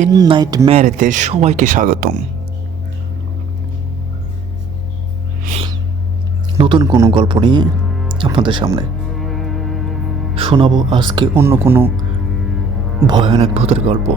And night ম্যারেতে সবাইকে স্বাগতম। নতুন কোনো গল্প নিয়ে আপনাদের সামনে শোনাবো আজকে অন্য কোনো ভয়ানক ভূতের গল্প,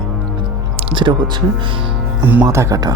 যেটা হচ্ছে মাথা কাটা।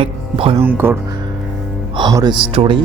এক ভয়ঙ্কর হরর স্টোরি।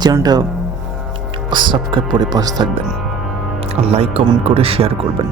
চ্যানেলটা সাবস্ক্রাইব করে পাশে থাকবেন, আর লাইক কমেন্ট করে শেয়ার করবেন।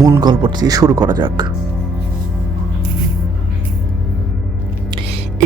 মূল গল্পটি শুরু করা যাক।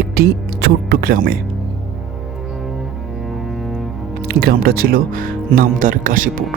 একটি ছোট্ট গ্রামটা ছিল নাম তার কাশীপুর।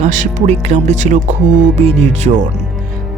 কাশীপুর এই গ্রামটি ছিল খুবই নির্জন,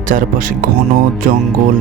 চারপাশে ঘন জঙ্গল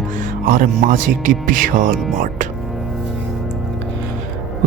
আর মাঝে একটি বিশাল মাঠ।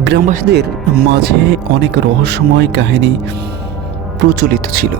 গ্রামবাসীদের মাঝে অনেক রহস্যময় কাহিনী প্রচলিত ছিল,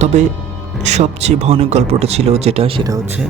তবে সবচেয়ে ভয়ানক গল্পটা ছিল সেটা হচ্ছে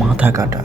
মাথা কাটা।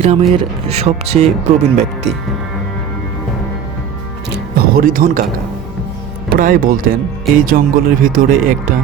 গ্রামের সবচেয়ে প্রবীণ ব্যক্তি হরিধন কাকা প্রায় বলতেন, এই জঙ্গলের ভিতরে একটা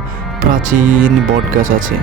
প্রাচীন বটগাছ আছে,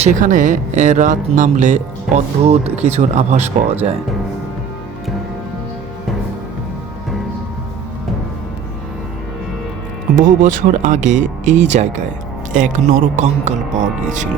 সেখানে রাত নামলে অদ্ভুত কিছুর আভাস পাওয়া যায়। বহু বছর আগে এই জায়গায় এক নরকঙ্কাল পাওয়া গিয়েছিল।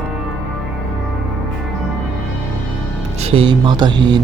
সেই মাথাহীন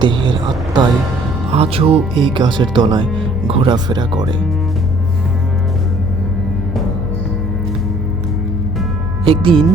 দেহের আত্মায় আজও এই গাছের তলায় ঘোরাফেরা করে। একদিন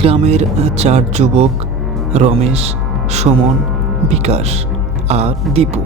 গ্রামের 4 যুবক, রমেশ, সুমন, বিকাশ আর দীপু,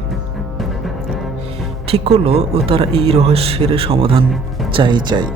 ঠিক করলো তারা এই রহস্যের সমাধান চাই।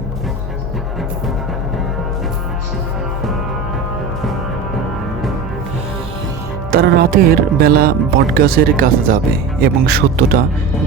তারা রাতের বেলা বটগাছের কাছে যাবে এবং সত্যটা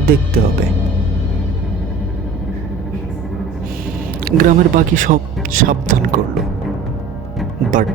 দেখতে হবে। গ্রামের বাকি সব সাবধান করলো, বাট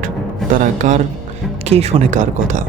কে শোনে কার কথা?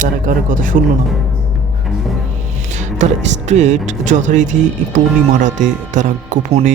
তারা কারোর কথা শুনলো না। তারা স্ট্রেট যথারীতি পূর্ণিমা রাতে তারা গোপনে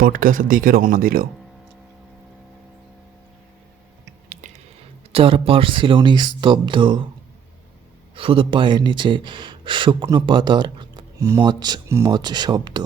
বটগাছের দিকে রওনা দিল। চারপাশ ছিল নিস্তব্ধ, শুধু পায়ের নিচে শুকনো পাতার মচ মচ শব্দ।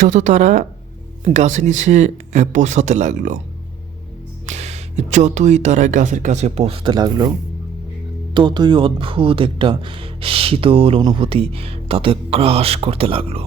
যত তারা গাছের নিচে পৌঁছাতে লাগলো, যতই তারা গাছের কাছে পৌঁছতে লাগলো, ততই অদ্ভুত একটা শীতল অনুভূতি তাতে ক্রাশ করতে লাগলো।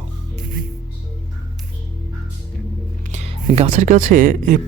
গাছের কাছে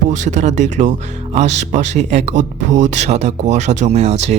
পৌঁছে তারা দেখলো আশপাশে এক অদ্ভুত সাদা কুয়াশা জমে আছে।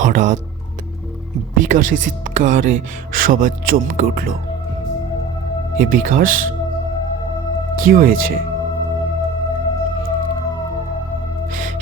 হঠাৎ বিকাশে চিৎকারে সবাই চমকে উঠল। এ বিকাশ, কি হয়েছে?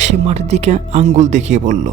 সে মাটির দিকে আঙ্গুল দেখিয়ে বলল,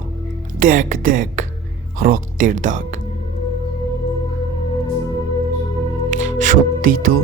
দেখ রক্তের দাগ। সত্যিই তো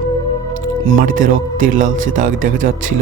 মাটিতে রক্তের লালচে দাগ দেখা যাচ্ছিল,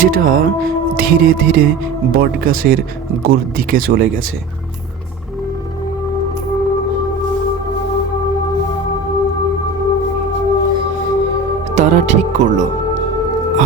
যেটা ধীরে ধীরে বটগাছের গোড়ার দিকে চলে গেছে। তারা ঠিক করলো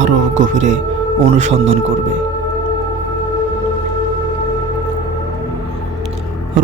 আরো গভীরে অনুসন্ধান করবে।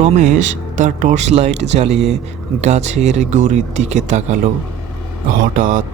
রমেশ তার টর্চ লাইট জ্বালিয়ে গাছের গুড়ির দিকে তাকালো। হঠাৎ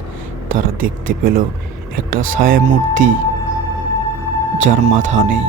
তারা দেখতে পেল একটা ছায়া মূর্তি, যার মাথা নেই,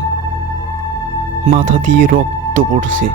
মাথা দিয়ে রক্ত পড়ছে।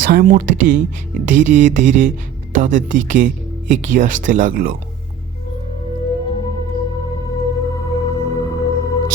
ছায়া মূর্তিটি ধীরে ধীরে তাদের দিকে এগিয়ে আসতে লাগলো।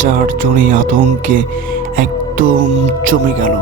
4 জনই আতঙ্কে একদম জমে গেল।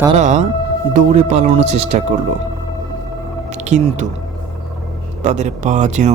তারা দৌড়ে পালানোর চেষ্টা করলো, কিন্তু তাদের পা যেন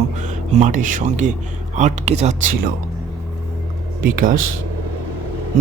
মাটির সঙ্গে আটকে যাচ্ছিল। বিকাশ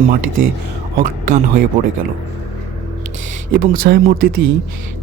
মাটিতে অজ্ঞান হয়ে পড়ে গেল। এবং ছায়ামূর্তিটি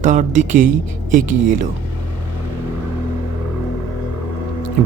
তার দিকেই এগিয়ে এলো।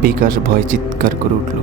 বিকাশ ভয় চিৎকার করে উঠল,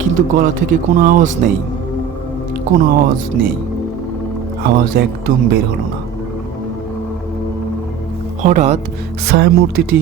কিন্তু গলা থেকে কোনো আওয়াজ নেই, কোনো আওয়াজ নেই, আওয়াজ একদম বের হলো না। হঠাৎ ছায়ামূর্তিটি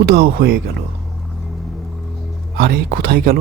উধাও হয়ে গেল। আরে কোথায় গেল?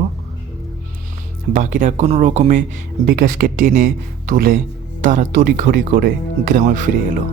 বাকিরা কোনো রকমে বিকাশকে টেনে তুলে তারা তড়িঘড়ি করে গ্রামে ফিরে এলো।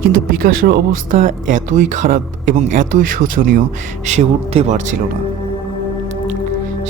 কিন্তু বিকাশের অবস্থা এতই খারাপ এবং এতই শোচনীয়, সে উঠতে পারছিল না,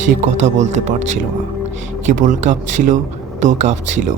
সে কথা বলতে পারছিল না, কেবল কাঁপছিল তো কাঁপছিল।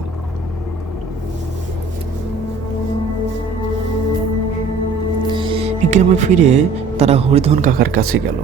গ্রামে ফিরে তারা হরিধন কাকার কাছে গেল।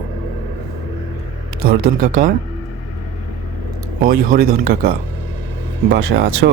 হরিধন কাকা, ওই হরিধন কাকা, বাসায় আছো?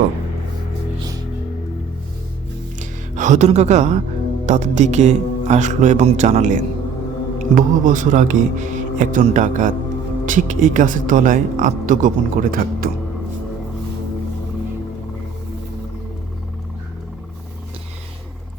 হরিধন কাকা তাদের দিকে আসলো এবং জানালেন, বহু বছর আগে একজন ডাকাত ঠিক এই গাছের তলায় আত্মগোপন করে থাকত।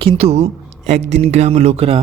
কিন্তু একদিন গ্রামের লোকেরা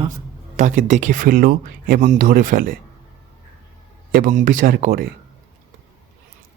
তাকে দেখে ফেলল এবং ধরে ফেলে এবং বিচার করে।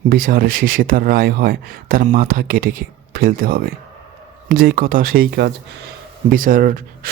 বিচারের শেষে তার রায় হয় তার মাথা কেটে ফেলতে হবে। যেই কথা সেই কাজ, বিচার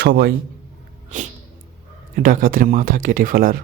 সবাই ডাকাতের মাথা কেটে ফেলার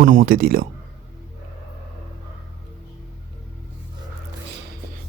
অনুমতি দিল।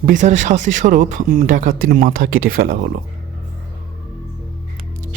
বিচারের শাস্তি স্বরূপ ডাকাতের মাথা কেটে ফেলা হলো।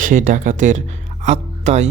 সেই ডাকাতের আত্মাই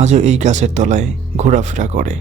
আজও এই গাছের তলায় ঘোরাফেরা করে।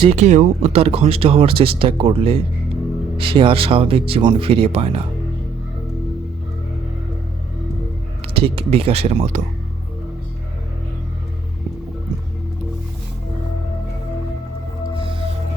যে কেউ তার ঘনিষ্ঠ হওয়ার চেষ্টা করলে সে আর স্বাভাবিক জীবন ফিরিয়ে পায় না, ঠিক বিকাশের মতো।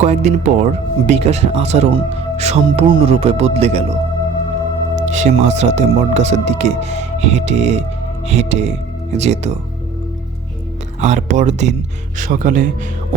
কয়েকদিন পর বিকাশের আচরণ সম্পূর্ণরূপে বদলে গেল। সে মাঝরাতে বটগাছের দিকে হেঁটে হেঁটে যেত, আর পরদিন সকালে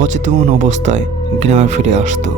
অচেতন অবস্থায় গ্রামে ফিরে আসতো।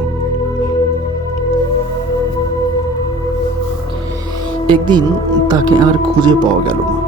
একদিন তাকে আর খুঁজে পাওয়া গেল না।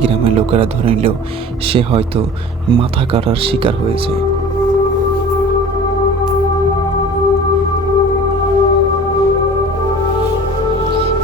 গ্রামের লোকেরা ধরে নিল সে হয়তো মাথা কাটার শিকার হয়েছে।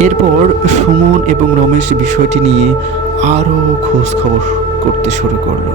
এরপর সুমন এবং রমেশ বিষয়টি নিয়ে আরও খোঁজ খবর করতে শুরু করলো।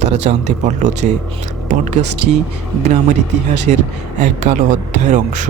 তারা জানতে পারল যে বটগাছটি গ্রামের ইতিহাসের এক কালো অধ্যায়ের অংশ।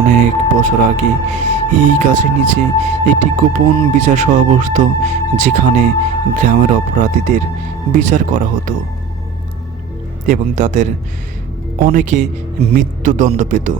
অনেক বছর আগে এই গাছের নিচে একটি গোপন বিচার সভা বসত, যেখানে গ্রামের অপরাধীদের বিচার করা হতো এবং তাদের অনেকে মৃত্যুদণ্ড পেত।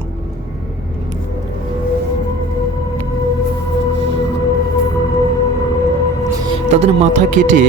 তাদের মাথা কেটে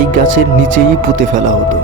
এই গাছের নিচেই পুঁতে ফেলা হতো।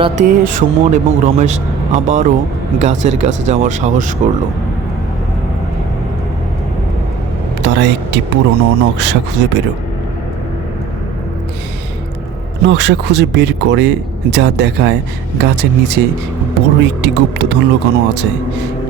রাতে সুমন এবং রমেশ আবারও গাছের কাছে যাওয়ার সাহস করল। তারা একটি পুরনো নকশা খুঁজে বের করে, যা দেখায় গাছের নিচে বড় একটি গুপ্তধন লুকানো আছে,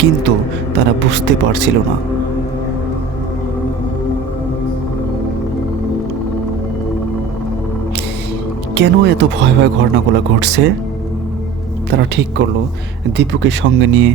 কিন্তু তারা বুঝতে পারছিল না। কেন এত ভয় ভয় ঘটনাগুলো ঘটছে? তারা ঠিক করলো দীপুকে সঙ্গে নিয়ে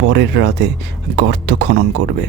পরের রাতে গর্ত খনন করবে।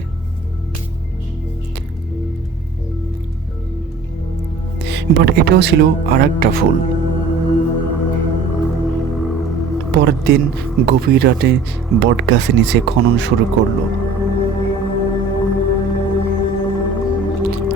বাট এটাও ছিল আর একটা ফুল। পরের দিন গভীর রাতে বট গাছের নিচে খনন শুরু করলো।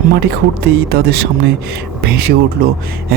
মাটি খুঁড়তেই তাদের সামনে ভেসে উঠল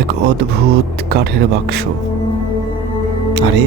এক অদ্ভুত কাঠের বাক্স। আরে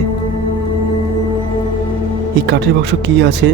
এই কাঠের বাক্স কি আছে?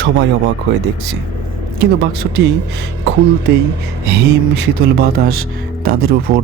সবাই অবাক হয়ে দেখছে, কিন্তু বাক্সটি খুলতেই হিম শীতল বাতাস তাদের উপর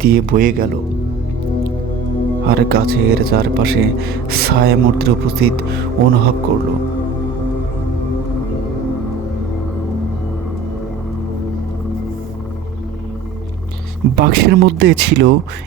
দিয়ে বয়ে গেল, আর গাছের চারপাশে ছায়ামূর্তির উপস্থিত অনুভব করলো। বাক্সের মধ্যে ছিল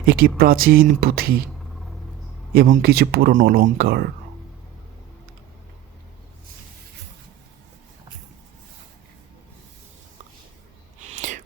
একটি প্রাচীন পুঁথি এবং কিছু পুরনো অলংকার।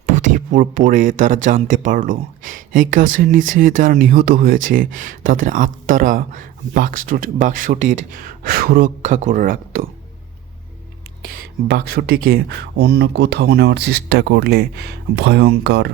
পুঁথি পড়ে তারা জানতে পারলো এই গাছের নিচে যারা নিহত হয়েছে তাদের আত্মারা বাক্সটির সুরক্ষা করে রাখত। বাক্সটিকে অন্য কোথাও নেওয়ার চেষ্টা করলে ভয়ঙ্কর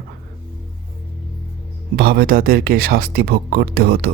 ভাবে তাদেরকে শাস্তি ভোগ করতে হতো,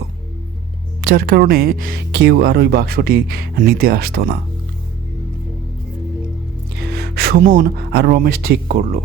যার কারণে কেউ আর ওই বাক্সটি নিতে আসতো না। সুমন আর রমেশ ঠিক করলো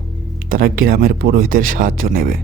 তারা গ্রামের পুরোহিতের সাহায্য নেবে।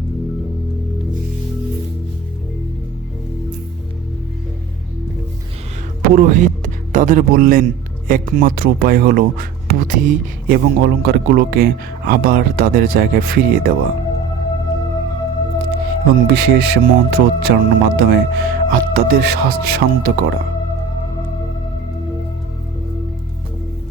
পুরোহিত তাদের বললেন একমাত্র উপায় হলো পুঁথি এবং অলংকারগুলোকে আবার তাদের জায়গায় ফিরিয়ে দেওয়া এবং বিশেষ মন্ত্র উচ্চারণের মাধ্যমে আত্মাদের শান্ত করা।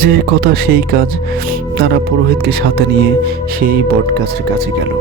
যে কথা সেই কাজ, তারা পুরোহিতকে সাথে নিয়ে সেই বট গাছের কাছে গেল।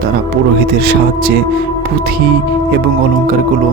তারা পুরোহিতের সাহায্যে পুঁথি এবং অলংকারগুলো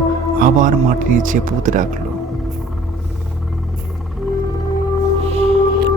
আবার মাটির নিচে পুঁতে রাখলো।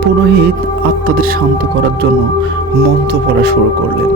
পুরোহিত আত্মাদের শান্ত করার জন্য মন্ত্র পড়া শুরু করলেন।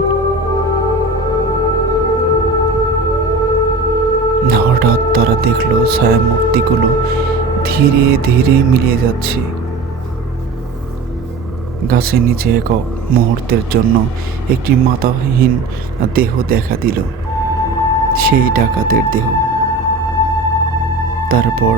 হঠাৎ তারা দেখলো ছায়া মূর্তিগুলো ধীরে ধীরে মিলিয়ে যাচ্ছে। গাছের নিচে এক মুহূর্তের জন্য একটি মাথাহীন দেহ দেখা দিল, সেই ডাকাতের দেহ। তারপর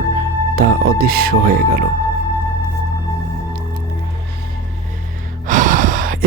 তা অদৃশ্য হয়ে গেল।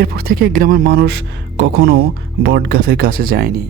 এরপর থেকে গ্রামের মানুষ কখনো বট গাছের কাছে যায়নি।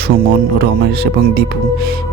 সুমন, রমেশ এবং দীপু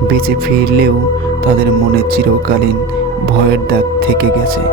বেঁচে ফিরলেও তাদের মনে চিরকালীন ভয়ের দাগ থেকে গেছে।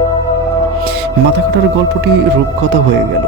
মাথা কাটার গল্পটি রূপকথা হয়ে গেল,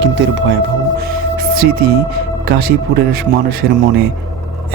কিন্তু এর ভয়াবহ স্মৃতি কাশীপুরের মানুষের মনে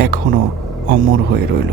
এখনো অমর হয়ে রইল।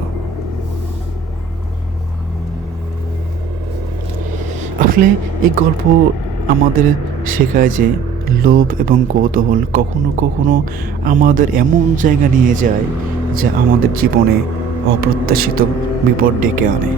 আসলে এই গল্প আমাদের শেখায় যে লোভ এবং কৌতূহল কখনো কখনো আমাদের এমন জায়গা নিয়ে যায় যা আমাদের জীবনে অপ্রত্যাশিত বিপদ ডেকে আনে।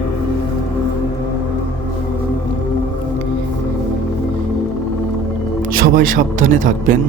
সবাই সাবধানে থাকবেন।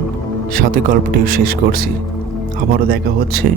সাথে গল্পটিও শেষ করছি। আবারও দেখা হচ্ছে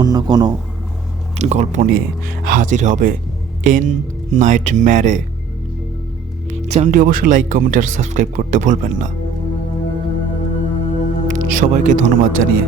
অন্য কোনো গল্প নিয়ে। হাজির হবে এন নাইটম্যারে। চ্যানেলটি অবশ্যই লাইক, কমেন্ট আর সাবস্ক্রাইব করতে ভুলবেন না। সবাইকে ধন্যবাদ জানিয়ে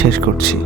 শেষ করছি।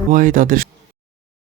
সবাই তাদের